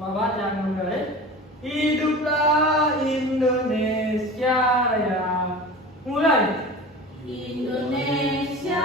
Bacaan mulai. Hiduplah Indonesia Raya. Mulai. Indonesia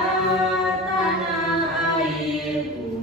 tanah airku,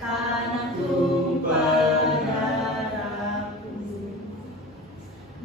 tanah tumpah darahku.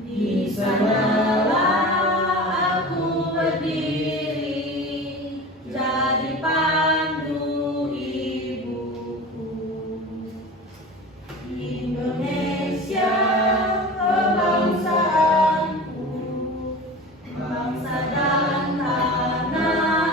Di sanalah aku berdiri, jadi pandu ibuku. Indonesia kebangsaanku, bangsa dan tanah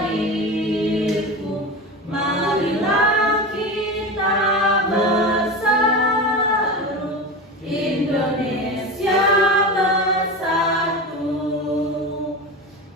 airku. Marilah kita bersatu, Indonesia bersatu.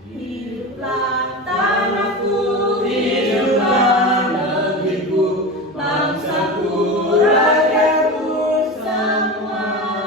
Hiduplah tanahku, hiduplah negeriku, bangsaku, rakyatku semuanya.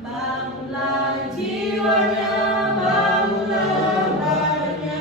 Bangunlah jiwanya, bangun lembarnya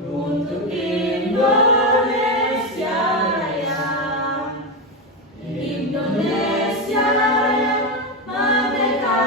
untuk Indonesia Raya. Indonesia Raya, merdeka,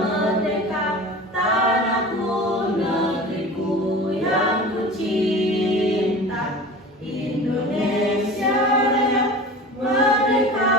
merdeka, tanahku, negeriku yang ku cinta. Indonesia Raya, merdeka,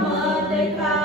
merdeka,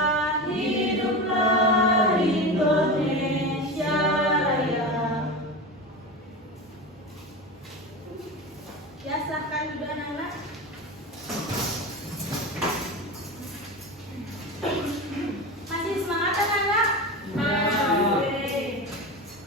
hiduplah Indonesia Raya. Ya, silahkan ibu anak-anak. Masih semangat anak-anak? Oke.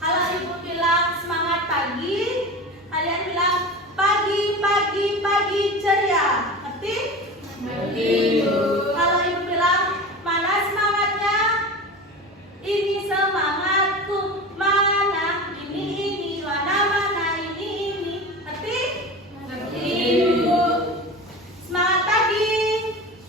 Kalau ibu bilang semangat pagi, kalian bilang pagi, pagi, pagi ceria. Ngerti? Ngerti. Kalau ibu bilang mana semangatnya? Ini semangatku, mana ini, mana ini. Ngerti? Ngerti. Semangat pagi.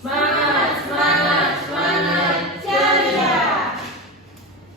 Semangat, semangat, semangat ceria.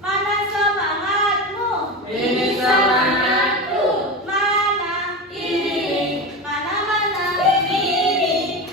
Mana semangatmu? Ini semangatku. Mana ini? Mana ini?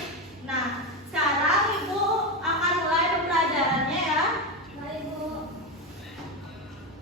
Nah, sekarang ibu akan mulai pembelajarannya ya. Mulai ibu.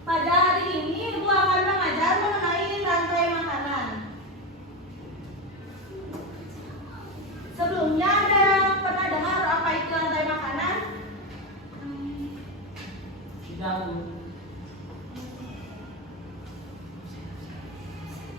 Pada hari ini ibu akan mengajar mengenai rantai makanan. Sebelumnya ada yang pernah dengar apa itu rantai makanan? Tidak.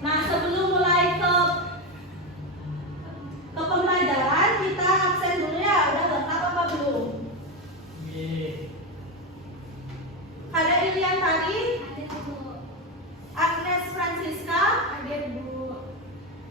Nah, sebelum mulai ke pembelajaran, kita absen dulu ya. Udah lengkap apa belum? Oke. Ada Ilian Tari, Agnes Francisca,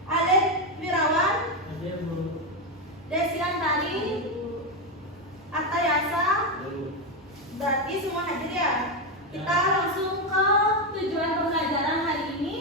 Aled Wirawan, Ada Bu. Desian Tari, Atta Yasa. Berarti semua hadir ya. Kita langsung ke tujuan pembelajaran hari ini,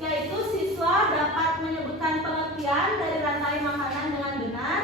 yaitu siswa dapat menyebutkan pengertian dari rantai makanan dengan benar.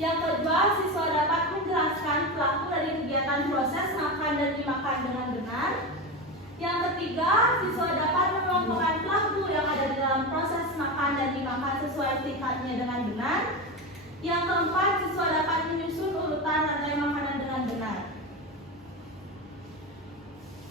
Yang kedua, siswa dapat menjelaskan pelaku dari kegiatan proses makan dan dimakan dengan benar. Yang ketiga, siswa dapat mengelompokkan pelaku yang ada di dalam proses makan dan dimakan sesuai tingkatnya dengan benar. Yang keempat, siswa dapat menyusun urutan rantai makanan dengan benar.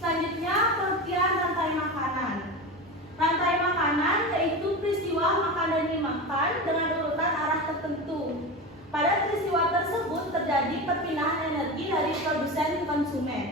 Selanjutnya, pengertian rantai makanan. Rantai makanan yaitu peristiwa makan dan dimakan dengan urutan arah tertentu. Pada peristiwa tersebut terjadi perpindahan energi dari produsen ke konsumen,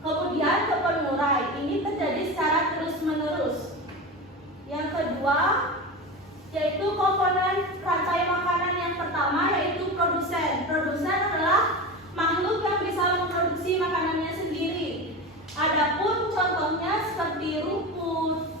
kemudian ke pengurai. Ini terjadi secara terus-menerus. Yang kedua, yaitu komponen rantai makanan yang pertama yaitu produsen. Produsen adalah makhluk yang bisa memproduksi makanannya sendiri. Adapun contohnya seperti rumput,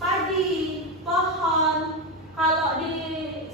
padi, pohon. Kalau di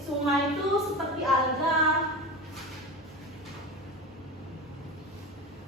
sungai itu seperti alga.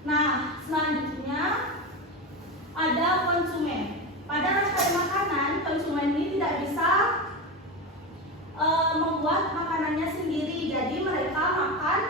Nah, selanjutnya ada konsumen. Pada rantai makanan, konsumen ini tidak bisa membuat makanannya sendiri. Jadi mereka makan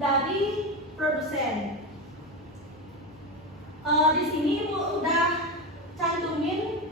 dari produsen. Di sini Ibu udah cantumin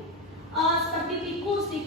seperti tikus di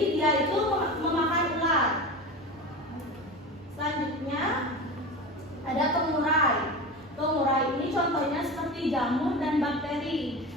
Jadi dia itu memakan ular. Selanjutnya ada pengurai. Pengurai ini contohnya seperti jamur dan bakteri.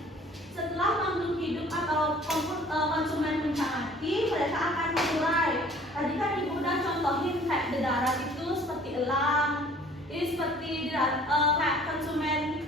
Setelah makhluk hidup atau konsumen mencari, mereka akan mengurai. Tadi kan ibu udah contohin kayak di darat itu seperti elang. Ini seperti kayak konsumen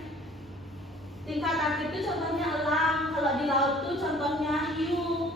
tingkat akhir itu contohnya elang. Kalau di laut itu contohnya hiu.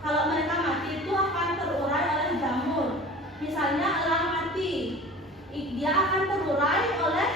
Kalau mereka mati itu akan terurai oleh jamur. Misalnya elang mati, dia akan terurai oleh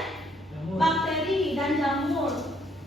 bakteri dan jamur.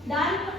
Dan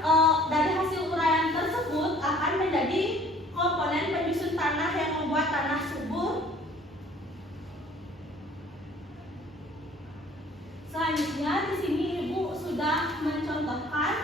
dari hasil uraian tersebut akan menjadi komponen penyusun tanah yang membuat tanah subur. Selanjutnya di sini ibu sudah mencontohkan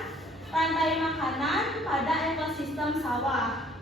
rantai makanan pada ekosistem sawah.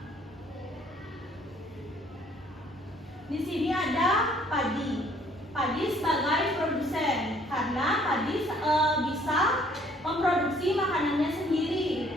Di sini ada padi. Padi sebagai produsen karena padi bisa memproduksi makanannya sendiri.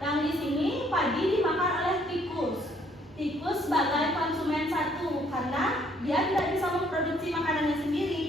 Yang di sini padi dimakan oleh tikus. Tikus sebagai konsumen satu karena dia tidak bisa memproduksi makanannya sendiri.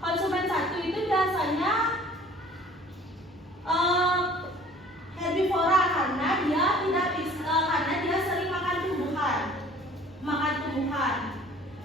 Konsumen satu itu biasanya herbivora karena dia tidak bisa karena dia sering makan tumbuhan.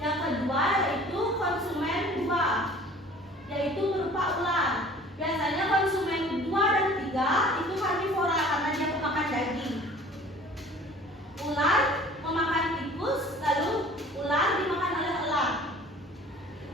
Yang kedua yaitu konsumen dua, yaitu berupa ular. Biasanya konsumen 2 dan 3 itu karnivora karena dia memakan daging. Ular memakan tikus, lalu ular dimakan oleh elang.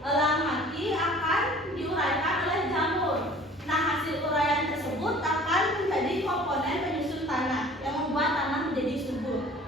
Elang mati akan diuraikan oleh jamur. Nah, hasil uraian tersebut akan menjadi komponen penyusun tanah yang membuat tanah menjadi subur.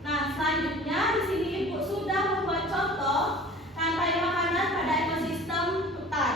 Nah, selanjutnya di sini ibu sudah membuat contoh rantai makanan pada ekosistem hutan.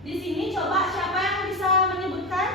Di sini coba siapa yang bisa menyebutkan?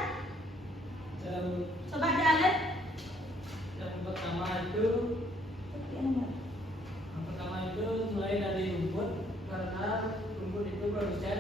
Coba dialet. Yang pertama itu mulai dari rumput, karena rumput itu produsen,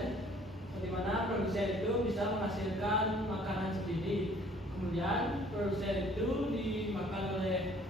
bagaimana produsen itu bisa menghasilkan makanan sendiri. Kemudian produsen itu dimakan oleh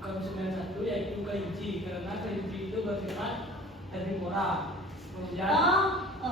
konsumen satu, yaitu kelinci, karena kelinci itu bersifat herbivora. Kemudian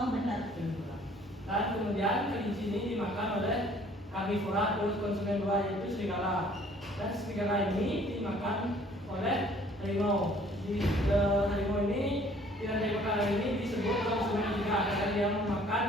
benar. Dan kemudian kelinci ini dimakan oleh karnivora, terus konsumen dua yaitu serigala. Dan serigala ini dimakan oleh harimau. Di harimau ini, di rantai makanan ini disebut konsumen 3 karena dia memakan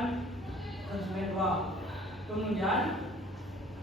konsumen 2. Kemudian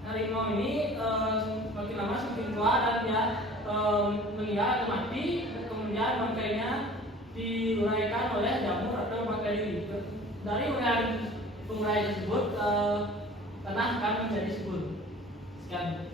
harimau ini semakin lama semakin tua dan dia meninggal atau mati. Kemudian bangkainya diuraikan oleh jamur atau bakteri. Dari uraian tersebut tanah akan menjadi subur. Sekian.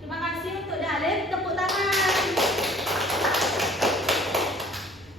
Terima kasih untuk Dalil, tepuk tangan.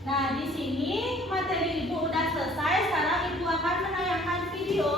Nah, di sini materi ibu udah selesai. Sekarang ibu akan menayangkan video.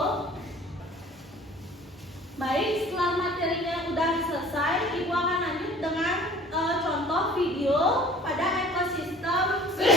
Baik, setelah materinya udah selesai, ibu akan lanjut dengan contoh video pada ekosistem sungai.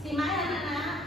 Simak ya anak-anak.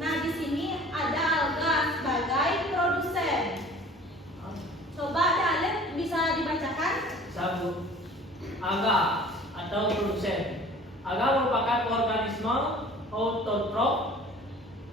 Nah, di sini ada alga sebagai produsen. Coba Dalil bisa dibacakan? Sabu. Alga atau produsen. Alga merupakan organisme autotrof,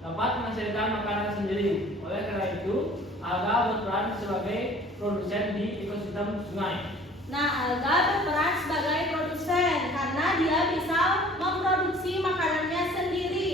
dapat menghasilkan makanan sendiri. Oleh karena itu, alga berperan sebagai produsen di ekosistem sungai. Nah, alga berperan sebagai produsen karena dia bisa memproduksi makanannya sendiri.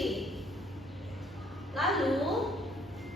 Lalu,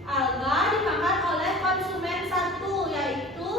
alga dimakan oleh konsumen satu, yaitu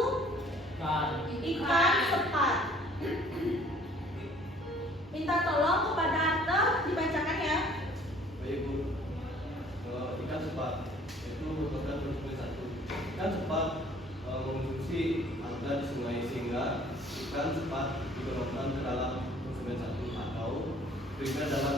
ikan sepat. Minta tolong kepada Arta dibacakan ya. Baik Bu, ikan sepat itu merupakan konsumen satu. Ikan sepat mengonsumsi alga di sungai sehingga ikan sepat digolongkan ke dalam konsumen satu atau berada dalam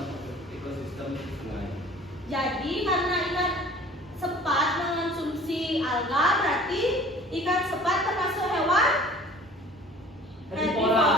ekosistem sungai. Jadi karena ikan sepat mengonsumsi alga, berarti ikan sepat termasuk hewan herbivora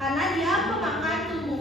karena dia memakan tumbuhan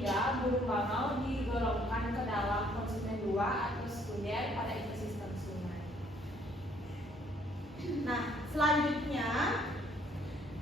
3, burung bangau digolongkan ke dalam konsumen 2 atau sekunder pada ekosistem sungai. Nah, selanjutnya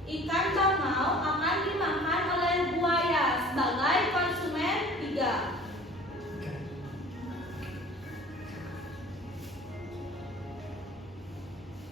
ikan bangau akan dimakan oleh buaya sebagai konsumen 3.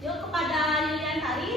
Yuk kepada Lilian Tari.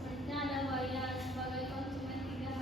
Selanjutnya ada buaya sebagai konsumen 3.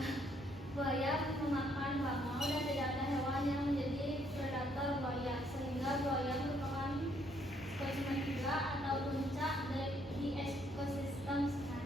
Buaya memakan bangau dan tidak ada hewan yang menjadi predator buaya, sehingga buaya merupakan konsumen 3 atau puncak di ekosistem sungai.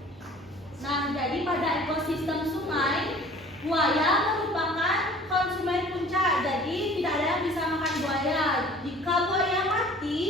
Nah, jadi pada ekosistem sungai, buaya merupakan konsumen puncak. Jadi tidak ada yang bisa makan buaya. Jika buaya mati,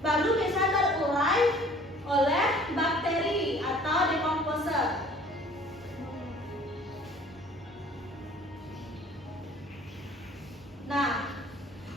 baru bisa terurai oleh bakteri atau decomposer. Nah,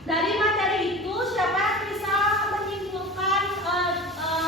dari materi itu siapa yang bisa menyimpulkan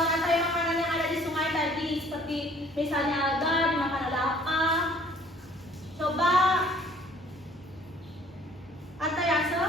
rantai makanan yang ada di sungai tadi, seperti misalnya alga dimakan oleh apa? Coba Antayasa.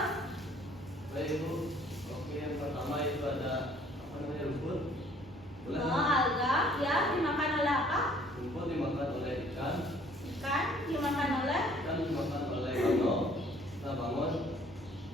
Baik Bu, oke yang pertama itu ada apa namanya rumput. Boleh? Alga ya dimakan oleh apa? Rumput dimakan oleh ikan. Ikan dimakan oleh Ikan dimakan oleh bangau. Nah bangun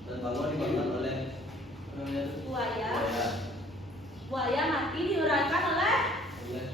dan bangau dimakan oleh apa namanya itu? buaya. Buaya. Buaya mati diuraikan oleh Oleh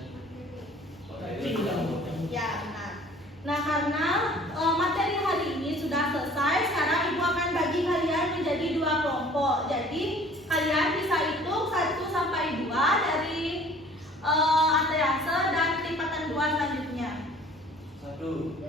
Bakteri bakteri. yang ya benar. Nah, karena materi hari ini sudah selesai, sekarang Ibu akan bagi kalian menjadi 2 kelompok. Jadi kalian bisa hitung 1 sampai 2 dari Antayasa dan lipatan 2 selanjutnya. 1.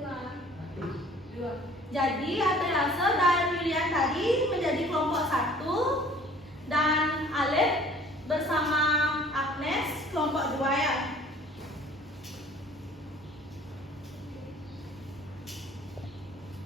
2. Jadi Antayasa dan Yulian tadi menjadi kelompok 1 dan Alif bersama Agnes kelompok 2 ya.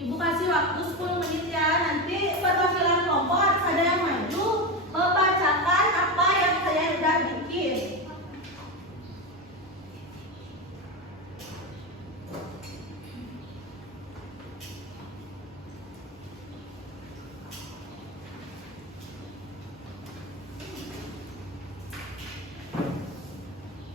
Ibu kasih waktu 10 menit ya. Nanti perwakilan kelompok harus ada yang maju membacakan apa yang kalian udah bikin.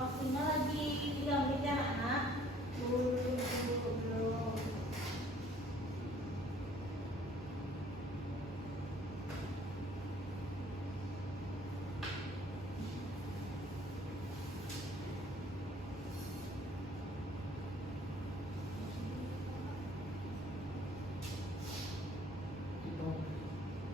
Waktunya lagi 3 menit ya anak-anak. Belum.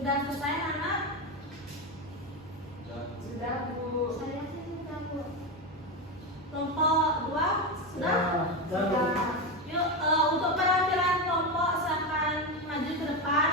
Sudah selesai anak? Sudah Bu. Saya sih sudah Bu. Kelompok 2 sudah? Sudah. Yuk, untuk perwakilan kelompok silakan maju ke depan.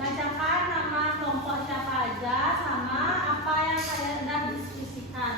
Bacakan nama kelompok siapa aja sama apa yang kalian sudah diskusikan.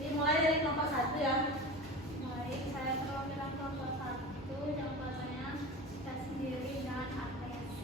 Dimulai dari kelompok 1 ya. Baik, saya perwakilan kelompok 1 yang bahasanya kita sendiri dan ATS.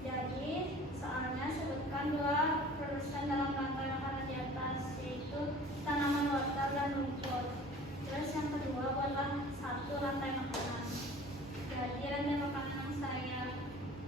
Jadi, soalnya sebutkan 2 produsen dalam rantai makanan di atas, yaitu tanaman wortel dan rumput. Terus yang kedua adalah 1 rantai makanan. Jadi rantai makanan yang saya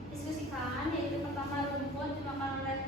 diskusikan yaitu pertama rumput dimakan oleh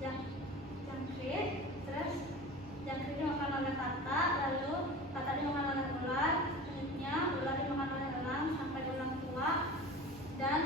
jangkrik, terus jangkrik dimakan oleh tata, lalu tata dimakan oleh ular, selanjutnya ular dimakan oleh elang sampai elang tua, dan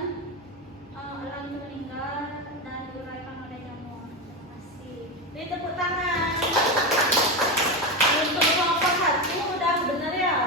elang itu meninggal dan diuraikan oleh jamur. Terima kasih. Beri tepuk tangan. Untuk kelompok 1 udah benar ya.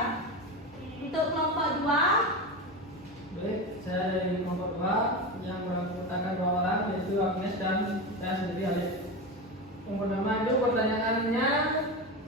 Untuk kelompok 2 Baik, saya dari kelompok 2 yang beranggotakan 2 orang yaitu Agnes dan saya sendiri Alif. Yang pertama itu pertanyaannya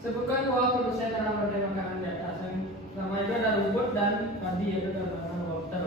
sebutkan 2 produsen dalam rantai makanan di atas. Yang pertama itu ada rumput dan padi yaitu tanaman wortel.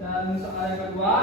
Dan soal yang kedua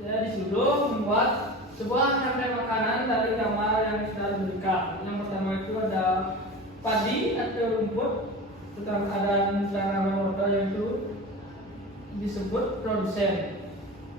saya disuruh membuat sebuah rantai makanan dari gambar yang sudah diberikan. Yang pertama itu ada padi atau rumput, tentang ada tanaman wortel yaitu disebut produsen,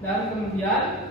dan kemudian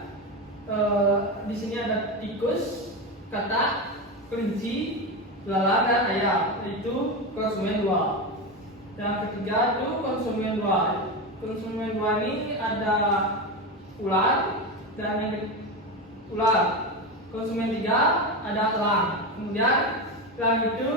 di sini ada tikus, katak, kelinci, lalat dan ayam, yaitu konsumen 2. Yang ketiga itu konsumen 2. Konsumen 2 ini ada ular dan ular. Konsumen 3 ada elang. Kemudian elang itu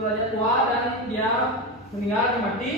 belajar tua dan dia meninggal atau mati.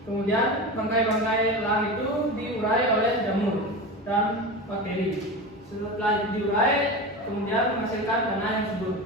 Kemudian bangkai-bangkai elang itu diurai oleh jamur dan bakteri. Setelah diurai, kemudian menghasilkan warna yang subur.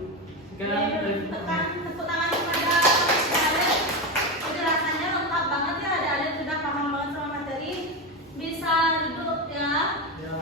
Sekian dari tepuk tangan kepada kalian. Penjelasannya lengkap banget ya. Ada sudah paham banget sama materi. Bisa duduk ya. ya.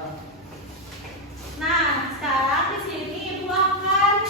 Nah, sekarang di sini Ibu akan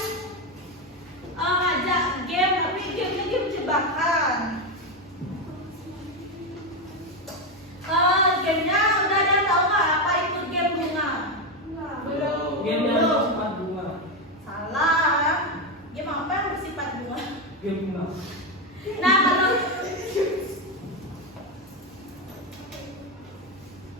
ngajak game, tapi gamenya game jebakan. Gamenya udah ada tahu nggak apa itu game bunga? Belum. Game yang bersifat bunga. Salah. Game apa yang bersifat bunga? Game bunga.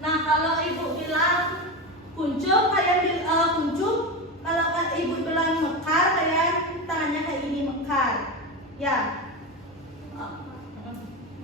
Nah, kalau Ibu bilang kuncup, kalian kuncup. Kalau Ibu bilang mekar, kalian tangannya kayak gini, mekar. Ya.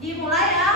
Dimulai ya.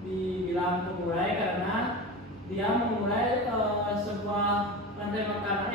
dibilang pemulai karena dia memulai sebuah rantai makanan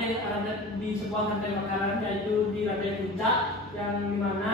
di sebuah rantai makanan, yaitu di rantai puncak, yang dimana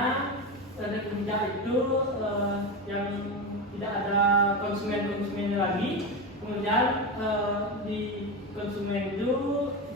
rantai puncak itu yang tidak ada konsumennya lagi. Kemudian di konsumen itu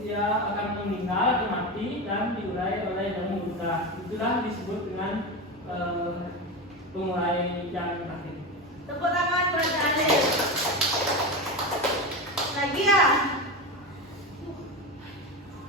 dia akan meninggal atau mati dan diurai oleh jamu ultra. Itulah disebut dengan pemulai yang terakhir. Tepuk tangan buat Alex. Lagi ya.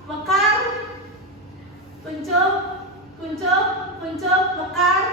Mekar, kuncup, kuncup, kuncup, mekar,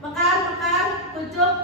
mekar, mekar, kuncup,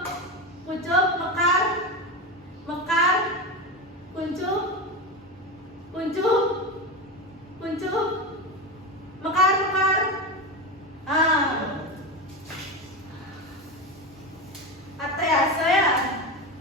kuncup, mekar, mekar, kuncup, kuncup, kuncup, mekar, mekar. Atau ya saya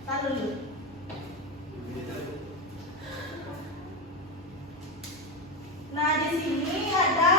taruh dulu. Nah, di sini ada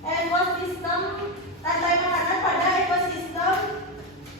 ekosistem rantai makanan pada ekosistem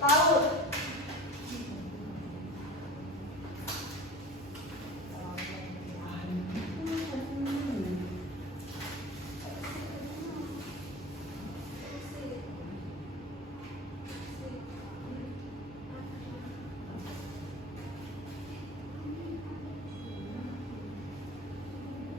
laut.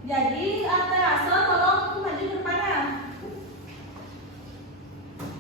Jadi Arteaso tolong maju ke depannya.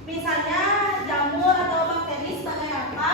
Misalnya jamur atau bakteri sebagai apa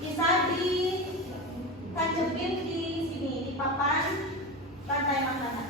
bisa ditancepin di sini di papan rantai makanan.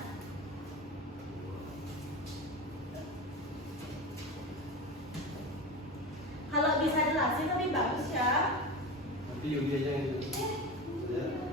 Kalau bisa jelasin lebih bagus ya. Nanti Yogi aja yang itu. Ya.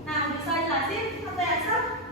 Nah, bisa jelasin Arteaso?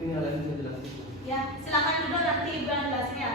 Ini yang lain bisa jelasin. Ya, silakan duduk nanti Ibu yang jelasin ya.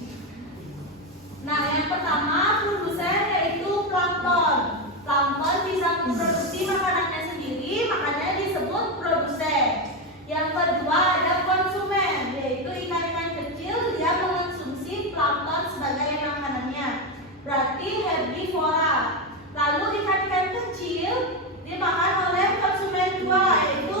Nah, yang pertama produsen yaitu plankton. Plankton bisa memproduksi makanannya sendiri, makanya disebut produsen. Yang kedua ada konsumen, yaitu ikan-ikan kecil, dia mengonsumsi plankton sebagai makanannya. Berarti herbivora. Lalu ikan-ikan kecil dimakan oleh konsumen dua, yaitu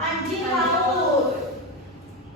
anjing laut.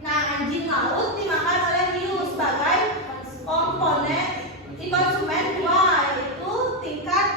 Nah, anjing laut dimakan oleh hiu sebagai komponen di konsumen dua, yaitu tingkat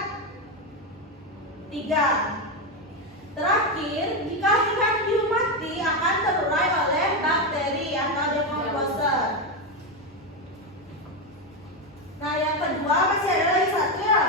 3. Terakhir, jika ikan hiu mati akan terurai oleh bakteri atau decomposer. Nah, yang kedua masih ada lagi satu ya.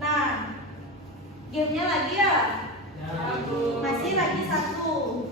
Nah, gamenya lagi ya? Masih lagi satu.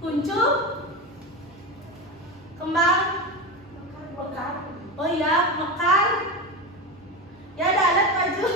Kuncup, kembang, mekar. Oh iya, mekar. Ya, Dalet maju.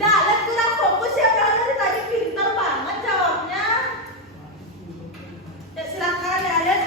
Dalet kurang fokus ya, karena tadi pintar banget jawabnya. Ya, silakan Dalet.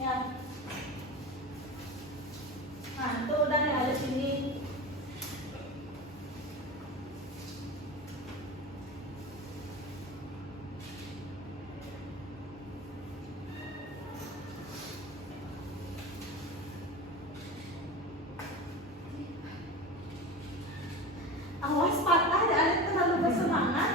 Ya.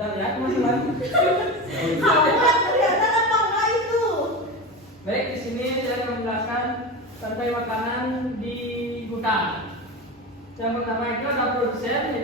Kita lihat teman-teman. Kawan kelihatan apa enggak itu? Baik, di sini saya akan menjelaskan rantai makanan di hutan. Yang pertama itu ada produsen.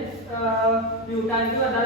Di hutan itu ada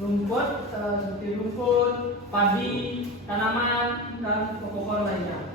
rumput, seperti rumput, padi, tanaman, dan pokok-pokok lainnya.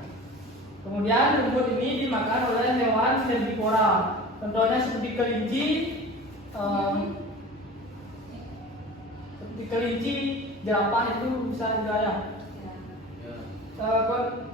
Kemudian rumput ini dimakan oleh hewan herbivora. Contohnya seperti kelinci, jerapah itu bisa juga ya.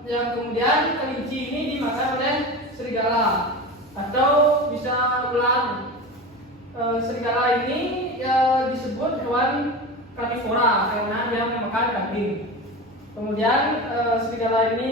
Yang kemudian kelinci ini dimakan oleh serigala atau bisa ular. Serigala ini disebut hewan karnivora, hewan yang memakan daging. Kemudian serigala ini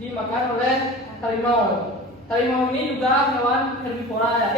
dimakan oleh harimau. Harimau ini juga hewan herbivora ya,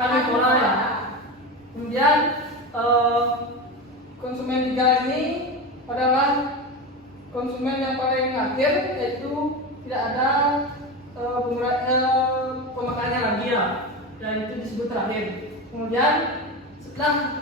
karnivora ya. Kemudian konsumen 3 ini adalah konsumen yang paling akhir, yaitu tidak ada pemakannya lagi ya, dan itu disebut terakhir. Kemudian setelah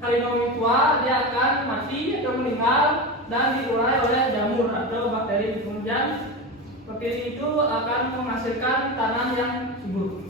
harimau ini tua, dia akan mati atau meninggal dan diurai oleh jamur atau bakteri. Kemudian bakteri itu akan menghasilkan tanah yang subur.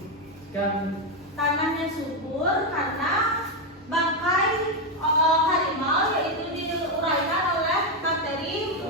Sekian. Tanahnya subur karena bangkai harimau yaitu diuraikan oleh bakteri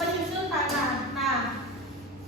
penyusun tanah. Nah,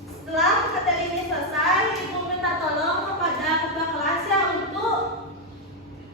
setelah bakteri ini selesai, ibu minta tolong kepada ketua kelas ya untuk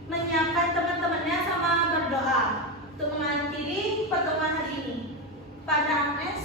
menyiapkan teman-temannya sama berdoa untuk mengakhiri pertemuan hari ini. Pada Agnes,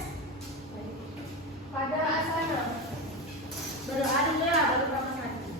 Pada Asana. berdoa dulu ya, baru berapa lagi.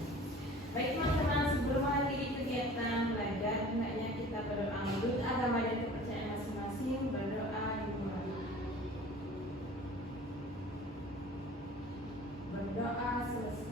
Baik teman-teman, sebelum mengakhiri kegiatan belajar, hendaknya kita berdoa menurut agama dan kepercayaan masing-masing. Berdoa dimulai. Berdoa selesai.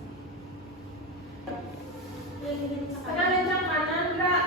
Pegang lencang kanan, gerak.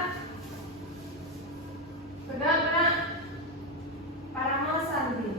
Pegang, gerak. Paramo Santi.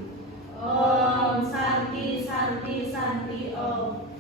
Om Santi Santi Santi Om.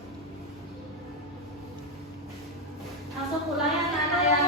Langsung pulang ya anak-anak ya.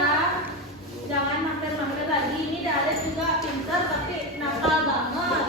Jangan makan-makan lagi. Ini Dales juga pintar tapi nakal banget.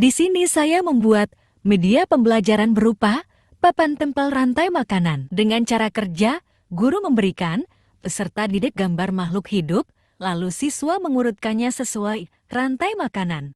Di sini saya membuat media pembelajaran berupa papan tempel rantai makanan. Dengan cara kerja, guru memberikan, peserta didik gambar makhluk hidup, lalu siswa mengurutkannya sesuai rantai makanan.